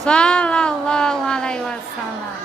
Sallallahu alaihi wasallam.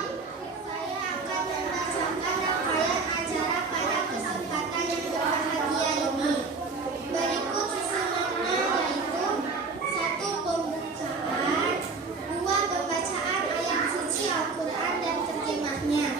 Saya akan membacakan rangkaian acara pada kesempatan yang berbahagia ini. Berikut susunannya yaitu 1. Pembukaan, 2. Pembacaan ayat suci Al-Quran dan terjemahnya,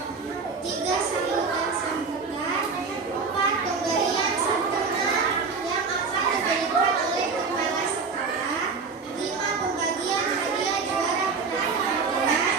3. Sambutan sambutan, 4. Pemberian santunan yang akan diberikan oleh kepala sekolah, 5. Pembagian hadiah juara penampilan,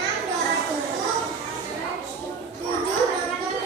6. Doa tutup, 7. Nonton film.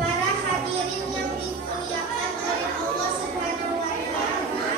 Para hadirin yang dimuliakan oleh Allah Subhanahu wa Ta'ala,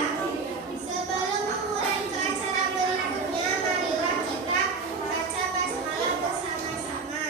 sebelum memulai ke acara berikutnya, marilah kita baca basmalah bersama-sama.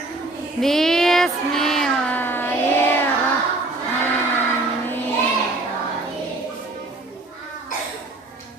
Bismillahirrahmanirrahim.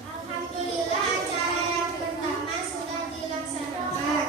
Alhamdulillah, acara yang pertama sudah dilaksanakan.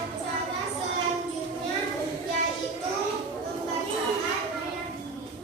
Acara selanjutnya yaitu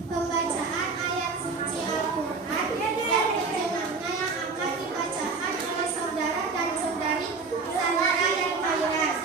pembacaan ayat suci Al-Quran dan terjemahnya yang akan dibacakan oleh saudara dan saudari Sanara dan Kairas.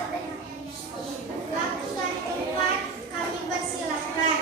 Waktu dan tempat kami persilahkan.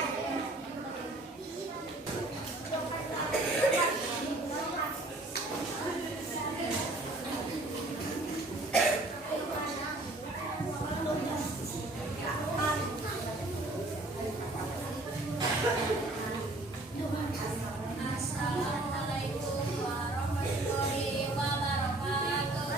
Assalamualaikum warahmatullahi wabarakatuh.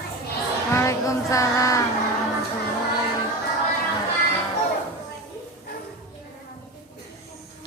Waalaikumsalam warahmatullahi wabarakatuh.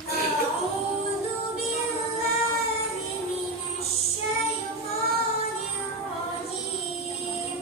A'udzu billahi minasyaitonir rajim.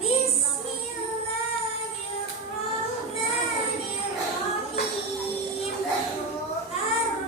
Bismillahirrahmanirrahim. Ar-Rahman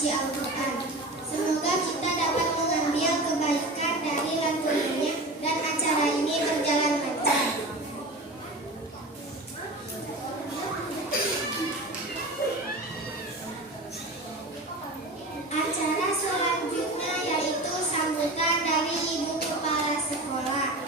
suci Al-Quran. Semoga kita dapat mengambil kebaikan dari lantunannya dan acara ini berjalan lancar. Acara selanjutnya yaitu sambutan dari Ibu Kepala Sekolah.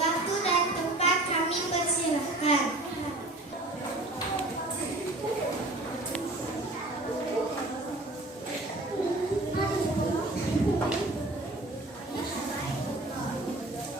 Waktu dan tempat kami persilahkan.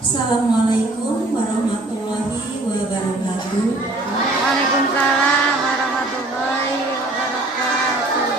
Assalamualaikum warahmatullahi wabarakatuh. Waalaikumsalam warahmatullahi wabarakatuh.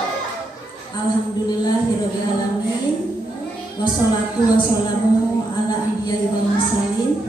Alhamdulillahirabbil alamin. Wassalatu wassalamu ala anbiya'i wal mursalin.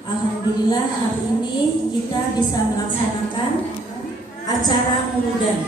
Alhamdulillah hari ini kita bisa melaksanakan acara muludan.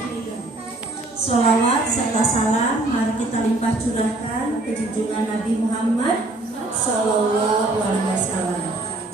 Sholawat serta salam mari kita limpah curahkan ke junjungan Nabi Muhammad Sallallahu Alaihi Wasallam.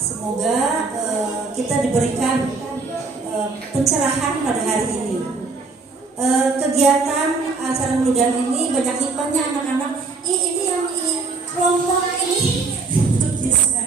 Semoga kita diberikan pencerahan pada hari ini. Kegiatan acara muludan ini banyak hikmahnya anak-anak. Ini yang kelompok ini bisa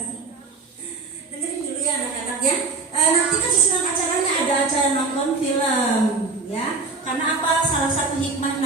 dengerin dulu ya anak-anak ya. Nanti kan susunan acaranya ada acara nonton film ya. Karena apa? Salah satu hikmah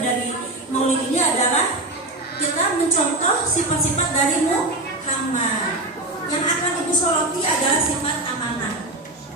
dari Maulid ini adalah kita mencontoh sifat-sifat dari Muhammad. Yang akan Ibu soroti adalah sifat amanah.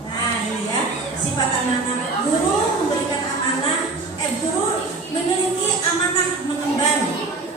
Nah ini ya, sifat amanah. Guru memberikan amanah, guru memiliki amanah mengemban.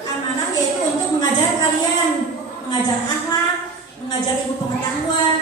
Amanah yaitu untuk mengajar kalian, mengajar akhlak, mengajar ilmu pengetahuan,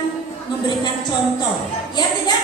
memberikan contoh. Ya tidak?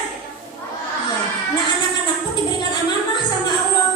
Ya. Nah anak-anak pun diberikan amanah sama Allah.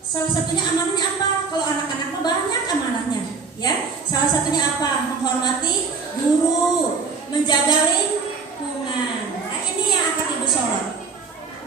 Salah satunya amanahnya apa? Kalau anak-anak mah banyak amanahnya, ya. Salah satunya apa? Menghormati guru, menjaga lingkungan. Nah ini yang akan Ibu sorot,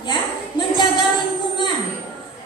ya. Menjaga lingkungan.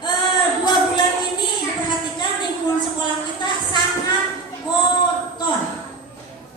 2 bulan ini diperhatikan lingkungan sekolah kita sangat kotor.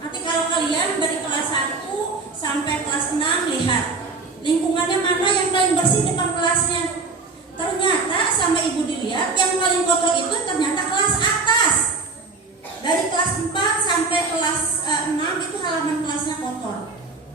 Nanti kalau kalian dari kelas 1 sampai kelas 6 lihat lingkungannya mana yang paling bersih depan kelasnya. Ternyata sama Ibu dilihat yang paling kotor itu ternyata kelas atas. Dari kelas 4 sampai kelas 6 itu halaman kelasnya kotor.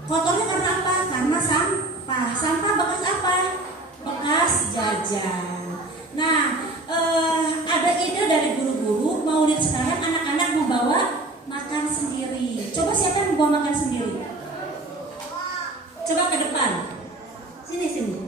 Kotornya karena apa? Karena sampah. Sampah bekas apa? Bekas jajan. Nah, ada ide dari guru-guru Maulid sekarang anak-anak membawa makan sendiri. Coba siapa yang membawa makan sendiri? Coba ke depan. Sini.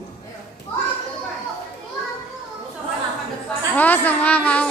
Oh, semua mau.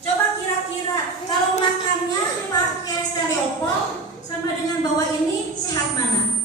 Coba kira-kira kalau makannya pakai stereofoam sama dengan bawa ini sehat mana?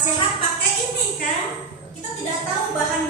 Sehat pakai ini kan? Kita tidak tahu bahan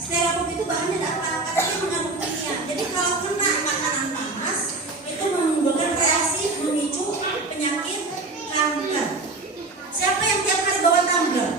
stereofoam itu bahannya apa? Katanya mengandung kimia. Jadi kalau kena makanan panas itu menimbulkan reaksi memicu penyakit kanker. Siapa yang tiap hari bawa tumbler?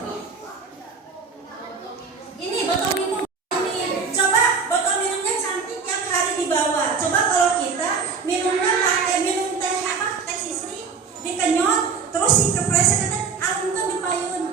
Ini botol minum ini. Coba botol minumnya cantik yang hari dibawa. Coba kalau kita minumnya pakai minum teh apa? Teh sisri dikenyot terus si kepleset alun kan dipayun.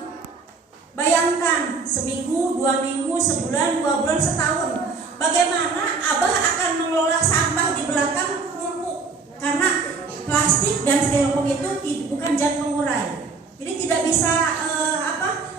Bayangkan seminggu, 2 minggu, sebulan, 2 bulan, setahun. Bagaimana Abah akan mengelola sampah di belakang numpuk? Karena plastik dan styrofoam itu bukan zat pengurai. Jadi tidak bisa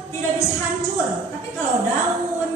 tidak bisa hancur. Tapi kalau daun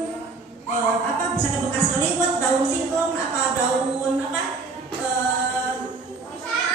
misalkan bekas keliwat, daun singkong, daun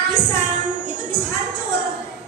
pisang itu bisa hancur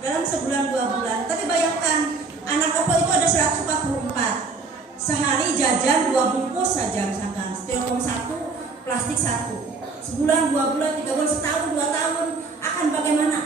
dalam sebulan 2 bulan. Tapi bayangkan anak Opo itu ada 144. Sehari jajan 2 bungkus saja misalkan. Styrofoam 1, plastik 1. Sebulan, 2 bulan, 3 bulan, setahun, 2 tahun akan bagaimana?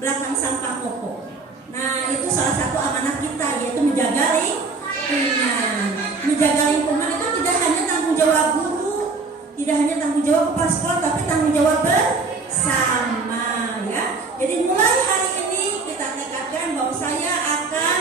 Belakang sampah popok. Nah itu salah satu amanah kita yaitu menjaga lingkungan. Menjaga lingkungan itu tidak hanya tanggung jawab guru, tidak hanya tanggung jawab kepala sekolah, tapi tanggung jawab bersama ya. Jadi mulai hari ini kita tekadkan bahwa saya akan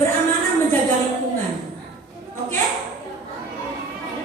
beramanah menjaga lingkungan. Oke?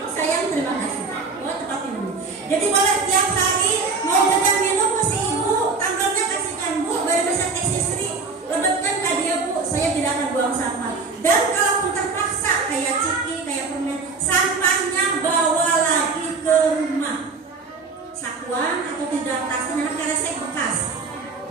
Sayang terima kasih. Buat tempat minum. Jadi boleh tiap hari mau jajan minum mesti Ibu tanggalnya kasihkan Bu, bayar bisa teh sisri. Lebetkan ke dia Bu, saya tidak akan buang sampah. Dan kalaupun terpaksa kayak ciki, kayak permen, sampahnya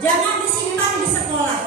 jangan disimpan di sekolah.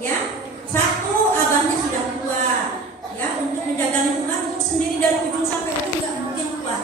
Ya, satu abahnya sudah tua, ya, untuk menjaga lingkungan untuk sendiri dari ujung sampai ujung nggak mungkin kuat.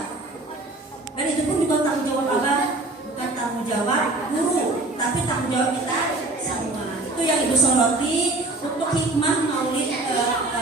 Dan itu pun juga tanggung jawab abah, bukan tanggung jawab guru, tapi tanggung jawab kita semua. Itu yang ibu soroti untuk hikmah maulid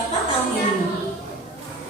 tahun ini.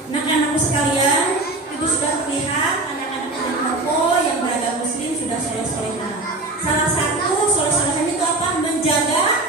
Anak-anakku sekalian, ibu sudah terlihat anak-anak Mopo yang beragama Muslim sudah soleh-solehah. Salah satu soleh-solehnya itu apa? Menjaga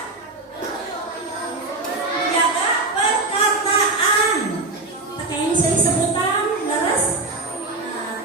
perkataan. Pakaian sering sebutan, leres.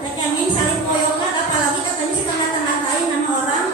Pakaian saling koyokan, apalagi katanya suka ngata-ngatain nama orang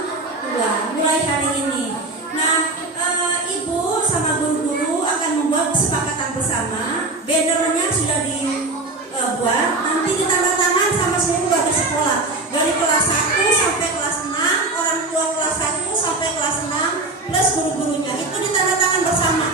tua. Mulai hari ini. Nah, ibu sama guru-guru akan membuat kesepakatan bersama. Bannernya sudah dibuat, nanti ditandatangan sama seluruh warga sekolah dari kelas 1 sampai kelas 6, orang tua kelas 1 sampai kelas 6 plus guru-gurunya. Itu ditandatangan bersama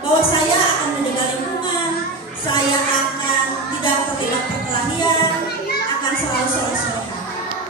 bahwa saya akan menjaga lingkungan, saya akan tidak terlibat perkelahian, akan selalu soleh-soleh.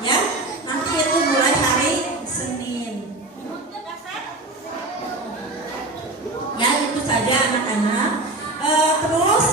Ya, nanti itu mulai hari Senin. Ya, itu saja anak-anak. Terus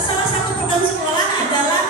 salah satu program sekolah adalah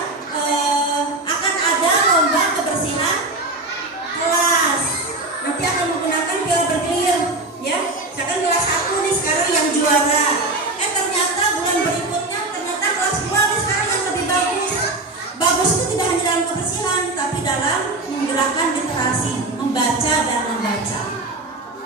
akan ada lomba kebersihan kelas. Nanti akan menggunakan piala bergilir, ya. Misalkan kelas 1 nih sekarang yang juara. Ternyata bulan berikutnya ternyata kelas 2 nih sekarang yang lebih bagus. Bagus itu tidak hanya dalam kebersihan, tapi dalam menggerakkan literasi, membaca dan membaca.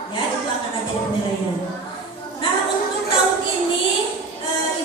Ya, itu akan ada di penilaian. Nah, untuk tahun ini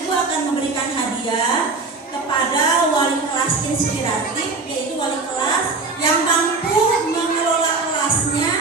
ibu akan memberikan hadiah kepada wali kelas inspiratif, yaitu wali kelas yang mampu mengelola kelasnya,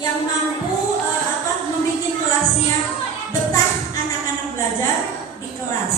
yang mampu membuat kelasnya betah anak-anak belajar di kelas.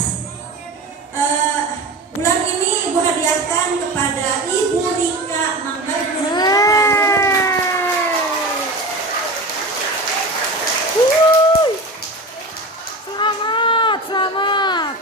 Bulan ini ibu hadiahkan kepada Ibu Rika Mangga. Selamat.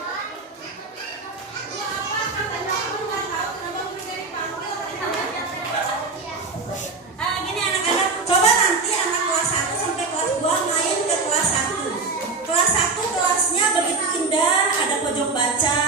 Gini anak-anak, coba nanti anak kelas 1 sampai kelas 2 main ke kelas 1. Kelas 1 kelasnya begitu indah, ada pojok baca.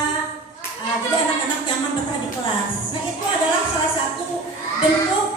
Jadi anak-anak nyaman betah di kelas. Nah, itu adalah salah satu bentuk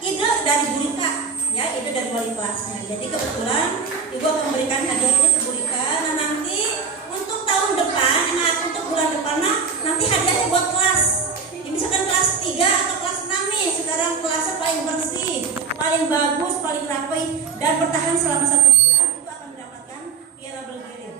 ide dari Bu Rika, ya, ide dari wali kelasnya. Jadi kebetulan ibu akan memberikan hadiah ini ke Bu Rika. Nah, nanti untuk tahun depan, untuk bulan depan, nanti hadiahnya buat kelas. Ya, misalkan kelas 3 atau kelas 6 nih, sekarang kelasnya paling bersih, paling bagus, paling rapi, dan bertahan selama 1 bulan, itu akan mendapatkan piala bergilir.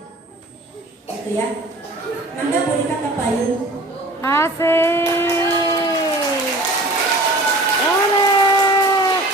Gitu ya. Mangga Bu Rika ke payung. Asik. Oleh.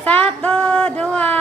Satu, dua.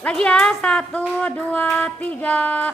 Lagi ya, 1, 2, 3.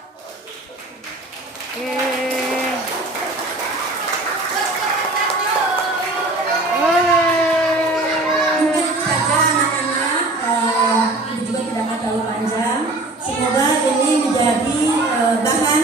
Oke. Mungkin itu saja anak-anak. Ibu juga tidak akan terlalu panjang. Semoga ini menjadi bahan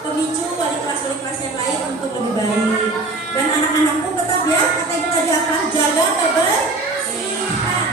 pemicu wali kelas yang lain untuk lebih baik. Dan anak-anakku tetap ya, kata ibu tadi apa? Jaga kebersihan.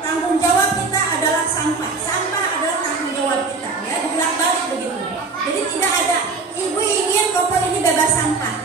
Tanggung jawab kita adalah sampah. Sampah adalah tanggung jawab kita, ya, dibilang balik begitu. Jadi tidak ada ibu ingin Kopo ini bebas sampah.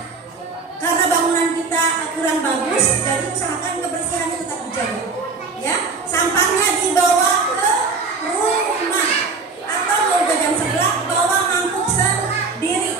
Karena bangunan kita kurang bagus, jadi usahakan kebersihannya tetap dijaga. Ya, sampahnya dibawa ke rumah atau mau jajan sebelah, bawa mangkuk sendiri.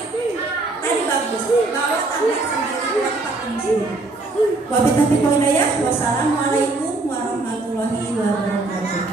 Tadi bagus, bawa tambah sendiri, buat pakai sendiri. Wabillahi taufiq, wassalamualaikum warahmatullahi wabarakatuh.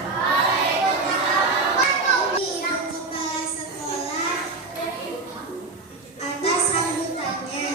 Ibu kepala sekolah atas sambutannya.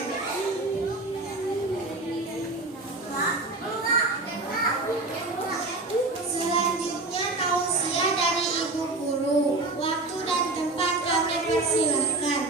Selanjutnya tausiah dari ibu guru. Waktu dan tempat kami persilakan.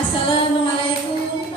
Assalamualaikum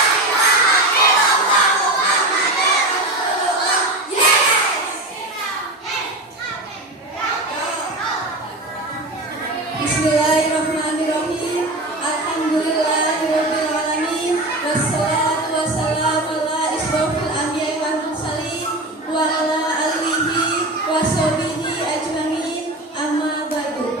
Bismillahirrahmanirrahim. Alhamdulillahirabbil alamin. Wassalatu wassalamu ala asyrofil anbiya'i wal mursalin wa ala alihi wa sahbihi ajmain. Amma ba'du.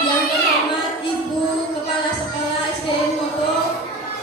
Yang terhormat Ibu Kepala Sekolah SDN Mopo,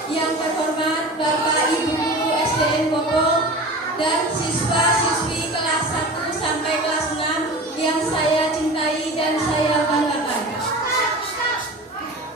yang terhormat Bapak Ibu Guru SDN Mopo, dan siswa-siswi kelas 1 sampai kelas 6 yang saya cintai dan saya banggakan.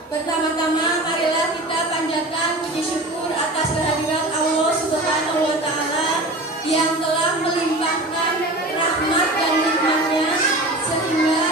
Pertama-tama marilah kita panjatkan puji syukur atas kehadiran Allah Subhanahu wa taala yang telah melimpahkan rahmat dan nikmat-Nya sehingga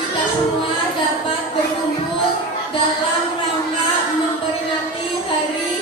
kita semua dapat berkumpul dalam rangka memperingati hari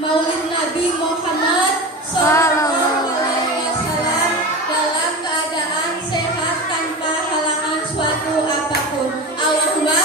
Maulid Nabi Muhammad Sallallahu Alaihi Wasallam dalam keadaan sehat tanpa halangan suatu apapun. Allahumma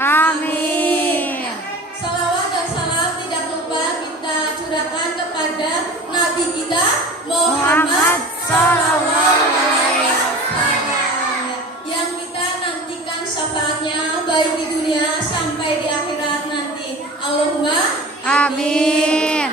Amin. salawat dan salam tidak lupa kita curahkan kepada Nabi kita Muhammad Sallallahu Alaihi Wasallam yang kita nantikan syafaatnya baik di dunia sampai di akhirat nanti. Allahumma Amin.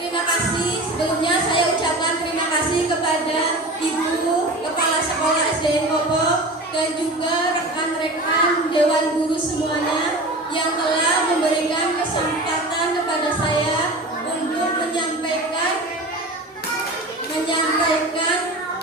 Terima kasih. Sebelumnya saya ucapkan terima kasih kepada Ibu Kepala Sekolah SDN Mopo dan juga rekan-rekan Dewan Guru semuanya yang telah memberikan kesempatan kepada saya untuk menyampaikan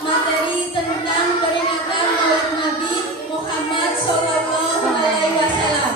materi tentang peringatan Maulid Nabi Muhammad Sallallahu Alaihi Wasallam.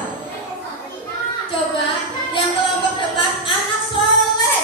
Coba yang kelompok depan anak soleh.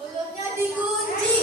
Mulutnya dikunci.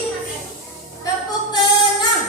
Tepuk tenang.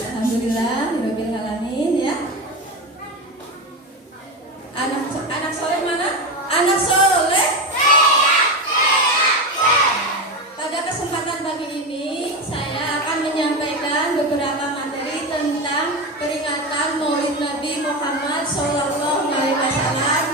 Alhamdulillah, rabbil alamin ya. Anak soleh mana? Anak soleh. Pada kesempatan pagi ini saya akan menyampaikan beberapa materi tentang peringatan Maulid Nabi Muhammad Sallallahu Alaihi Wasallam,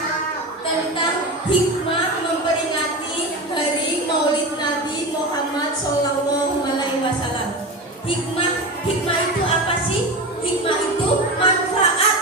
tentang hikmah memperingati hari Maulid Nabi Muhammad Sallallahu Alaihi Wasallam. Hikmah itu apa sih? Hikmah itu manfaat.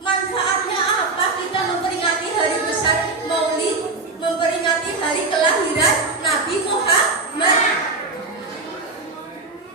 Manfaatnya apa kita memperingati hari besar Maulid, memperingati hari kelahiran Nabi Muhammad?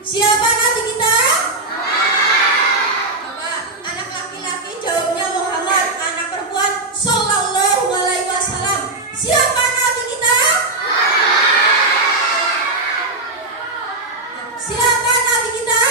Siapa Nabi kita? Coba anak laki-laki jawabnya Muhammad, anak perempuan Sallallahu Alaihi Wasallam. Siapa Nabi kita? Siapa Nabi kita?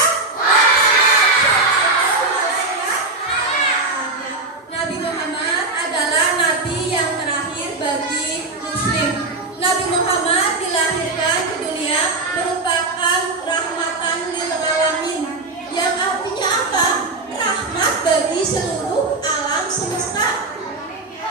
Nabi Muhammad adalah Nabi yang terakhir bagi Muslim. Nabi Muhammad dilahirkan ke dunia merupakan rahmatan lil alamin, yang artinya apa? Rahmat bagi seluruh alam semesta.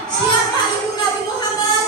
Siapa ibu Nabi Muhammad?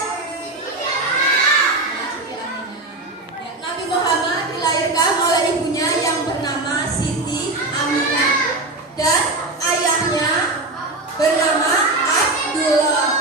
Nabi Muhammad dilahirkan oleh ibunya yang bernama Siti Aminah dan ayahnya bernama Abdullah.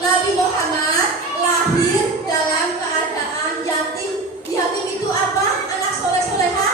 Nabi Muhammad lahir dalam keadaan yatim. Yatim itu apa? Anak soleh-soleha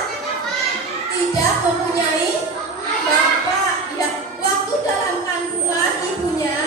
tidak mempunyai bapak. Ya, waktu dalam kandungan ibunya,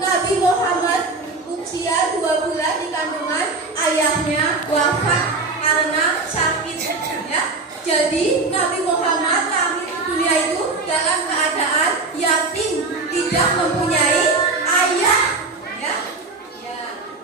Nabi Muhammad usia 2 bulan di kandungan, ayahnya wafat karena sakit. Ya, jadi Nabi Muhammad lahir di dunia itu dalam keadaan yatim, tidak mempunyai ayah. Ya,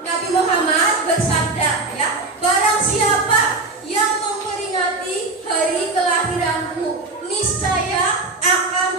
Nabi Muhammad bersabda, ya, barang siapa yang memperingati hari kelahiranku, niscaya akan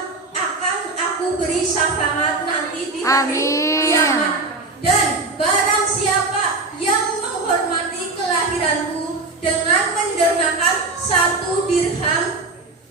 aku beri syafaat nanti di hari kiamat. Dan barang siapa yang menghormati kelahiranku dengan mendermakan 1 dirham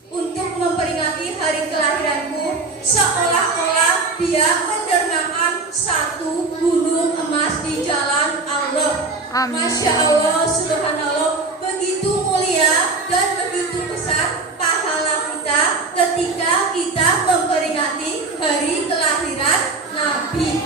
untuk memperingati hari kelahiranku, seolah-olah dia mendermakan 1 gunung emas di jalan Allah. Amin. Masya Allah, subhanallah, begitu mulia dan begitu besar pahala kita ketika kita memperingati hari kelahiran Nabi.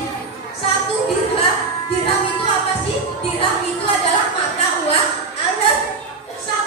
1 dirham. Dirham itu apa sih? Dirham itu adalah mata uang Arab. 1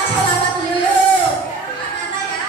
Kita sholawat dulu yuk. Mana ya?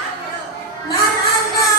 Man ana,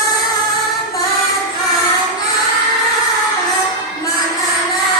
man ana, man ana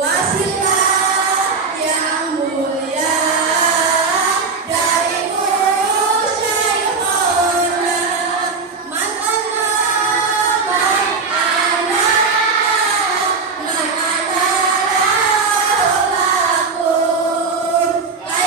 laku.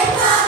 Kaifa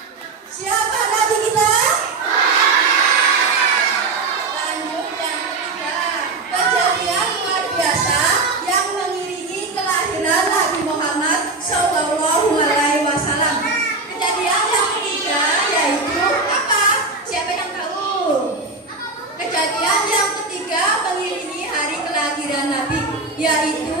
yaitu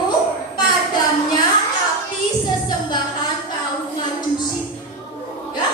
padamnya api sesembahan kaum Majusi. Ya,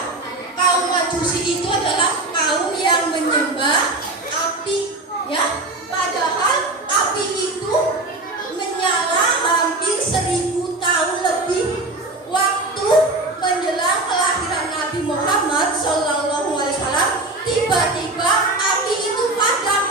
kaum Majusi itu adalah kaum yang menyembah api. Ya, padahal api itu menyala hampir 1000 tahun lebih. Waktu menjelang kelahiran Nabi Muhammad SAW, tiba-tiba api itu padam,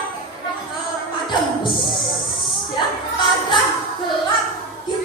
ya, padam, gelap di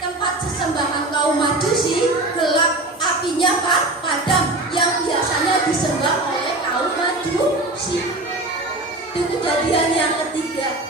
tempat sesembahan kaum Majusi, gelap, apinya padam, yang biasanya disembah oleh kaum Majusi. Itu kejadian yang ketiga.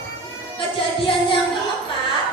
Kejadian yang keempat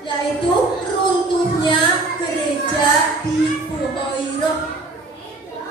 yaitu runtuhnya gereja di Buhoirah.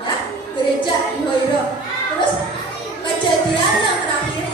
Ya, gereja Buhoirah. Terus kejadian yang terakhir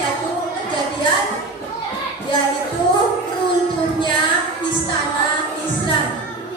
yaitu runtuhnya istana Islam.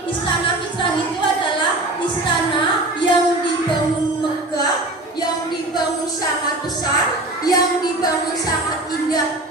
Istana Islam itu adalah istana yang dibangun megah, yang dibangun sangat besar, yang dibangun sangat indah.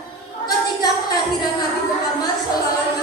Ketika kelahiran Nabi Muhammad SAW,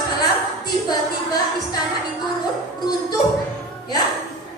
tiba-tiba istana itu runtuh. Ya,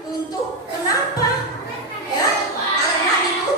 runtuh. Kenapa? Ya, karena itu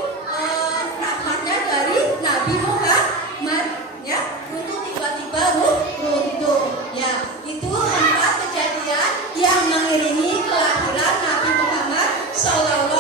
rahmatnya dari Nabi Muhammad. Ya, runtuh, tiba-tiba runtuh. Ya, itu 4 kejadian yang mengiringi kelahiran Nabi Muhammad SAW.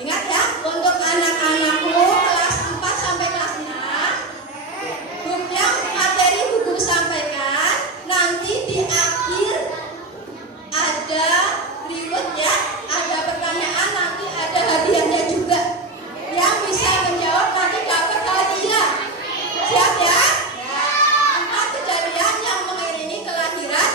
Ingat ya, untuk anak-anakku kelas 4 sampai kelas 6,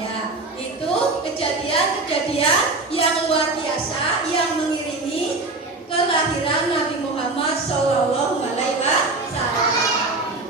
Ya, itu kejadian-kejadian yang luar biasa yang mengiringi kelahiran Nabi Muhammad Shallallahu Alaihi Wasallam.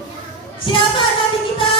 Siapa Nabi kita?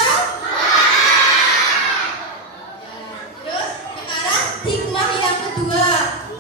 Terus sekarang hikmah yang kedua.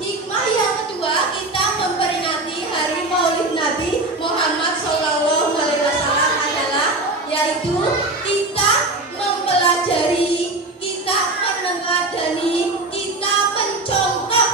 Hikmah yang kedua kita memperingati hari Maulid Nabi Muhammad Shallallahu Alaihi Wasallam adalah yaitu kita mempelajari, kita meneladani, kita mencontoh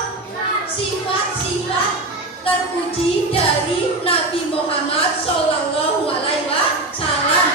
sifat-sifat terpuji dari Nabi Muhammad Shallallahu Alaihi Wasallam.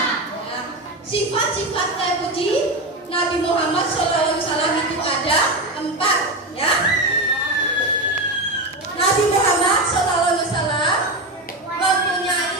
Sifat-sifat terpuji Nabi Muhammad Shallallahu Alaihi Wasallam itu ada 4, ya. Nabi Muhammad Shallallahu Alaihi Wasallam mempunyai,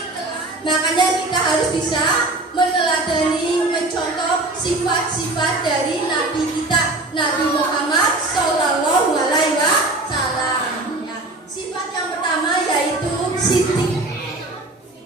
makanya kita harus bisa meneladani, mencontoh sifat-sifat dari Nabi kita, Nabi Muhammad Shallallahu Alaihi Wasallam. Ya. Sifat yang pertama yaitu sidik.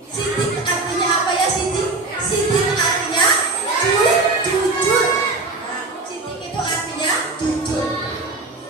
Sidik artinya apa ya sidik? Sidik artinya jujur. Nah, sidik itu artinya jujur.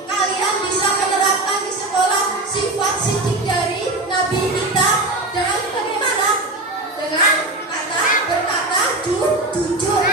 Kalian bisa menerapkan di sekolah sifat sidik dari Nabi kita dengan bagaimana? Dengan berkata jujur.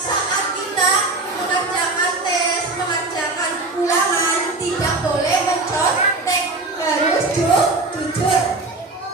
Saat kita mengerjakan tes, mengerjakan ulangan, tidak boleh mencontek, harus jujur.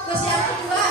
Terus yang kedua,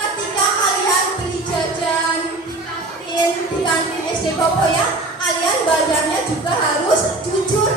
ketika kalian beli jajan di kantin SD Popo ya, kalian bayarnya juga harus jujur.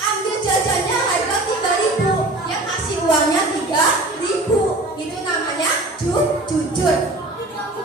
Ambil jajannya harga 3.000, yang kasih uangnya 3.000, itu namanya jujur.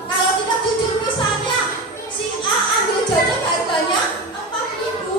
Kalau tidak jujur, misalnya si A ambil jajan harganya 4.000,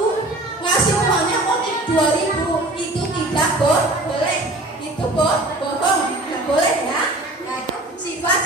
ngasih uangnya kok 2.000, itu tidak boleh, itu bohong, tidak boleh ya. Nah, itu sifat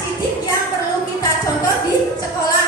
sidik yang perlu kita contoh di sekolah.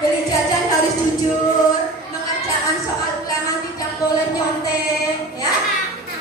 Beli jajan harus jujur, mengerjakan soal ulangan tidak boleh nyontek, ya.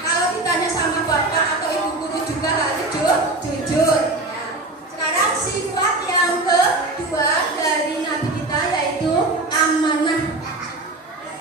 Kalau ditanya sama bapak atau ibu guru juga harus jujur. Ya. Sekarang sifat yang kedua dari Nabi kita yaitu amanah.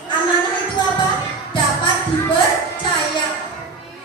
Amanah itu apa? Dapat dipercaya.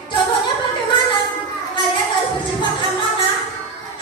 Contohnya bagaimana? Kalian harus bersifat amanah.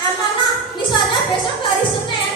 Amanah, misalnya besok hari Senin,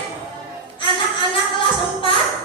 anak-anak kelas 4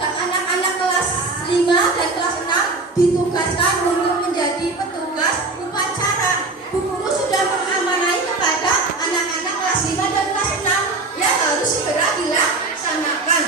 anak-anak kelas 5 dan kelas 6 ditugaskan untuk menjadi petugas upacara. Bu guru sudah mengamanai kepada anak-anak kelas 5 dan kelas 6 yang harus segera dilaksanakan.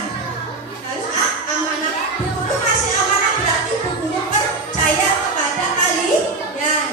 Harus amanah. Bu guru kasih amanah berarti bu guru percaya kepada kalian.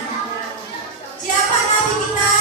Siapa Nabi kita?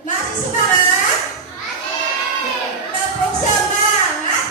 Masih semangat? Tepuk semangat.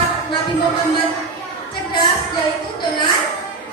sahabat Nabi Muhammad cerdas, yaitu dengan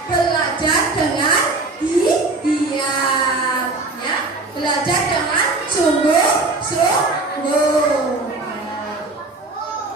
belajar dengan diam, ya, belajar dengan sungguh-sungguh.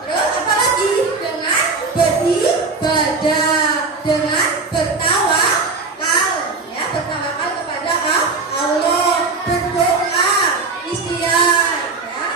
Terus apalagi dengan beribadah, dengan bertawakal, ya, bertawakal kepada Allah, berdoa, ikhtiar, ya.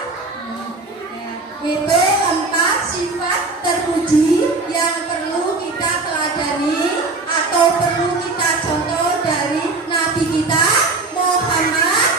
Itu 4 sifat terpuji yang perlu kita teladani atau perlu kita contoh dari Nabi kita Muhammad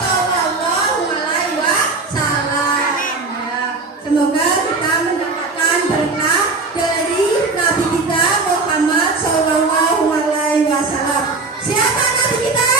Sallallahu Alaihi Wasallam. Ya. Semoga kita mendapatkan berkah dari Nabi kita Muhammad Sallallahu Alaihi Wasallam. Siapa Nabi kita?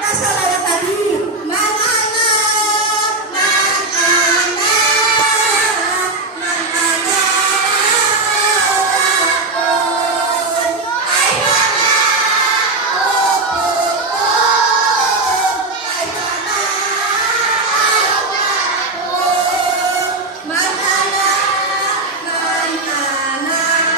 Masalah tadi.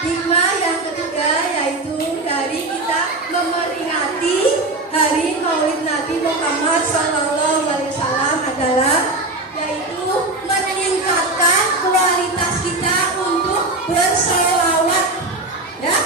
Hikmah yang ketiga yaitu dari kita memperingati Hari Maulid Nabi Muhammad SAW adalah yaitu meningkatkan kualitas kita untuk bersolawat, ya,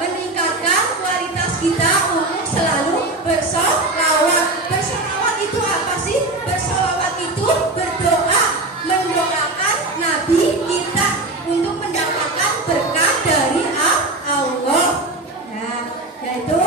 meningkatkan kualitas kita untuk selalu bersolawat. Bersolawat itu apa sih? Bersolawat itu berdoa, mendoakan Nabi kita untuk mendapatkan berkah dari Allah. Nah, yaitu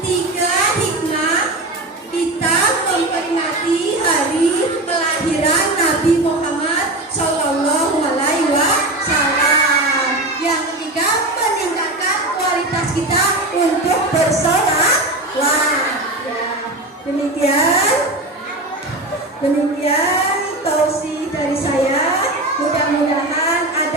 tiga hikmah kita memperingati Hari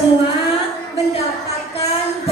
semua mendapatkan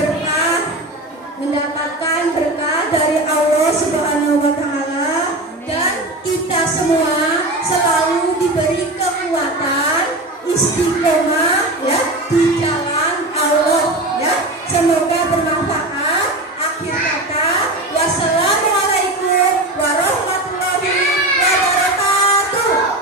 berkah dari Allah Subhanahu wa taala, dan kita semua selalu diberi kekuatan istiqomah ya di jalan Allah ya. Semoga bermanfaat. Akhir kata, wassalamualaikum warahmatullahi wabarakatuh.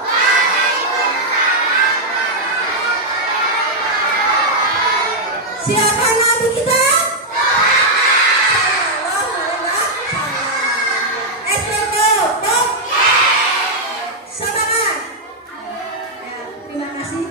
Siapa nabi kita? Terima kasih.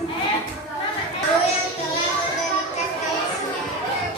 Allah yang telah memberikan tausiah.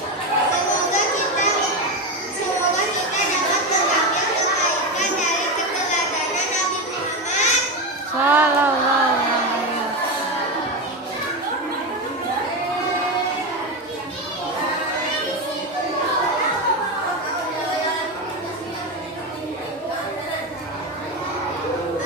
Semoga kita dapat mengambil kebaikan dari keteladanan Nabi Muhammad. Sallallahu alaihi wasallam.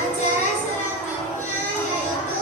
Acara selanjutnya yaitu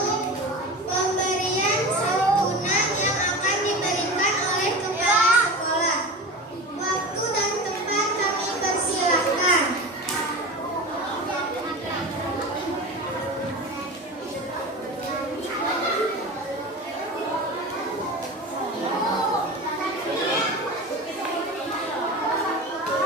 pemberian santunan yang akan diberikan oleh kepala sekolah. Waktu dan tempat kami persilahkan.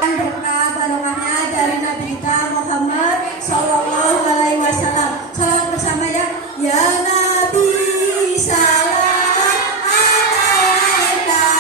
Berkah barokahnya dari Nabi kita Muhammad Sallallahu Alaihi Wasallam. Salam bersama ya. Ya Nabi salam alaika,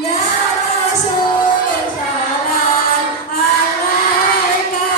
ya Rasul salam alaika,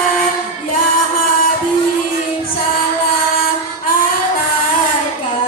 ya Habib salam alaika,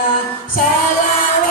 salawatullah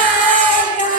alaika,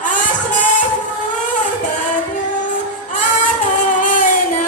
asraful badru alaina.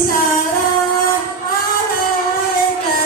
Salam alaika,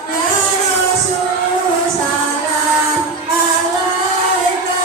ya Rasul salam alaika,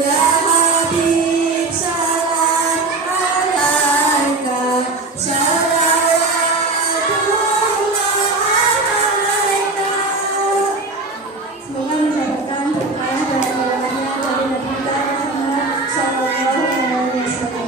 ya Habib salam alaika, salawatullah alaika. Semoga mendapatkan berkah dan barokahnya dari Nabi kita Muhammad Sallallahu Alaihi Wasallam.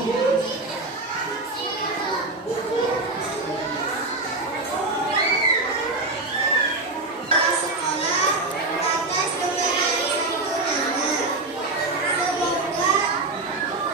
Kepala sekolah atas pemberian santunannya.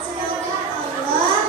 Semoga Allah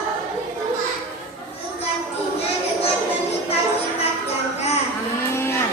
menggantinya dengan berlipat-lipat ganda. Amin.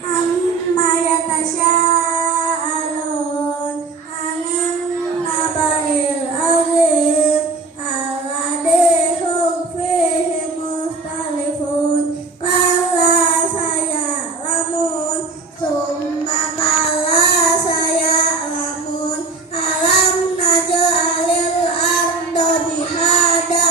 Amma yatasa'alun anin naba'il azim alladhi hum fihi mukhtalifun kalla saya'lamun summa kalla saya'lamun alam naj'alil arda mihada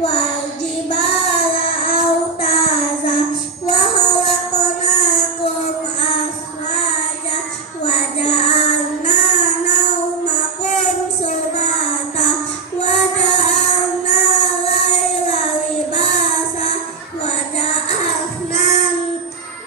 wal jibala autaza wa khalaqnakum aswaja wa ja'alna naumakum subata wa ja'alna laila libasa wa ja'alna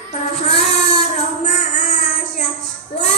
tahara ma'asya wa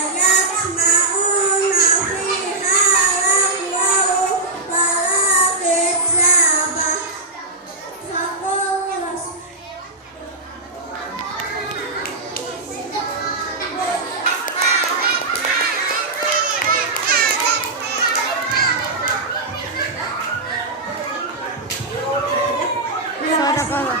Sadakallah.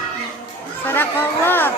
Sadakallah.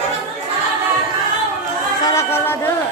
Sadakallah dulu.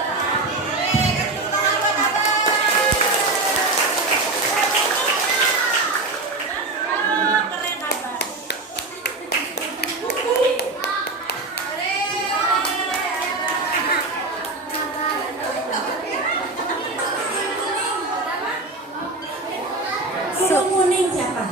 Kuda kuning siapa?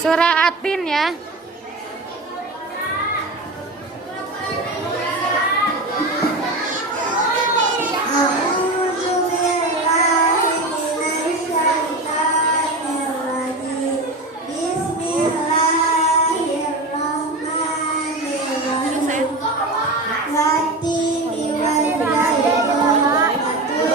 Surah Atin ya.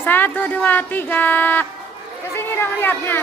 Satu, dua, tiga. Kesini dong lihatnya.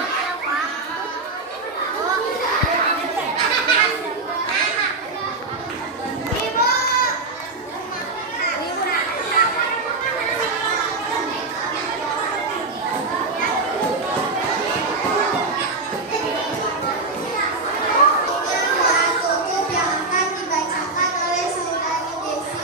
Tutup yang akan dibacakan oleh Saudari Desi.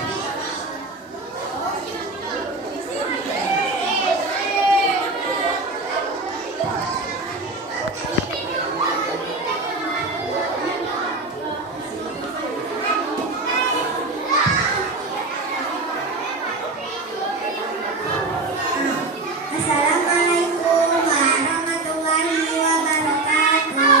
Assalamualaikum warahmatullahi wabarakatuh.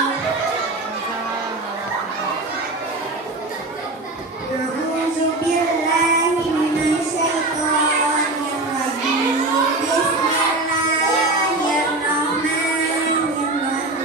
A'udzubillahi minasyaitonirrajim. Bismillahirrahmanirrahim.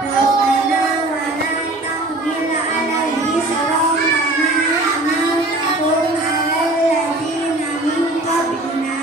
Rabbana wa la tahmil 'alaihi isran kama hamaltahu 'alal ladzina min qablina.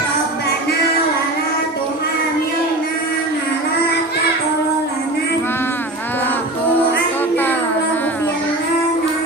Rabbana wa la tuhamilna ma la taqulu lana wa'fu 'anna waghfir lana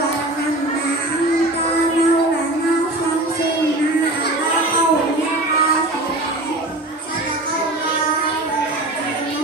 warhamna anta maulana fansurna 'ala qaumil kafirin.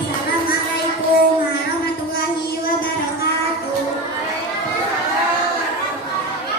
Assalamualaikum warahmatullahi wabarakatuh.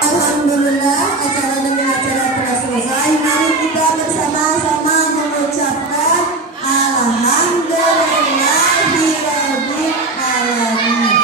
Alhamdulillah, acara demi acara telah selesai. Mari kita bersama-sama mengucapkan Alhamdulillahirabbil alamin.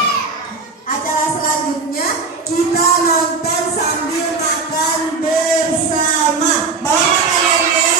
Acara selanjutnya kita nonton sambil makan bersama. Bawa makanannya.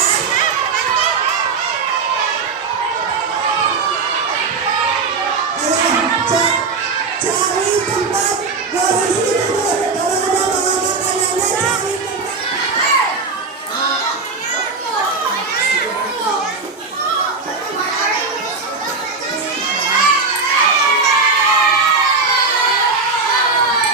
Ayo, cek.